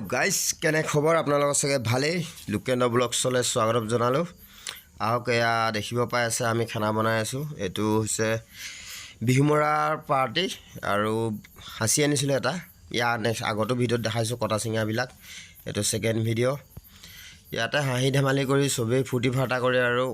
Hello' guys, কেনে খবৰ আপোনালোকৰ? চাগে ভালেই। লোকেন্দ্ৰ ব্লগছলৈ স্বাগতম জনালোঁ। আহক, এয়া দেখিব পাই আছে আমি খানা বনাই আছোঁ। এইটো হৈছে বিহুমৰাৰ পাৰ্টি আৰু সাঁচি আনিছিলোঁ এটা। ইয়াৰ নেক্সট আগতো ভিডিঅ'ত দেখাইছোঁ কটা চিঙাবিলাক। এইটো ছেকেণ্ড ভিডিঅ'। ইয়াতে হাঁহি ধেমালি কৰি চবেই ফূৰ্তি ফাৰ্তা কৰি আৰু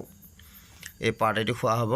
এই পাৰ্টিটো খোৱা হ'ব।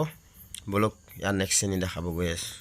ব'লক ইয়াৰ নেক্সট চিনি দেখাব গৈ আছোঁ।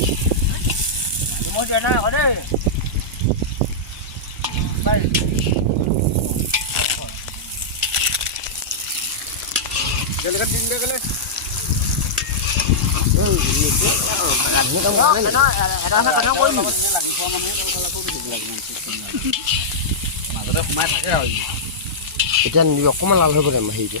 এতিয়া নিবি অকণমান লাল হৈ পৰে হেৰিটো।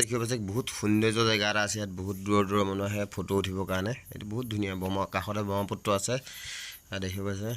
দেখিব পাইছে বহুত সৌন্দৰ্য জেগা এটা আছে। ইয়াত বহুত দূৰৰ দূৰৰ মানুহ আহে ফটো উঠিবৰ কাৰণে। এইটো বহুত ধুনীয়া। কাষতে ব্ৰহ্মপুত্ৰ আছে। ইয়াত দেখিব পাইছে।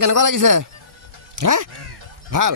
কেনেকুৱা লাগিছে? হা ভাল।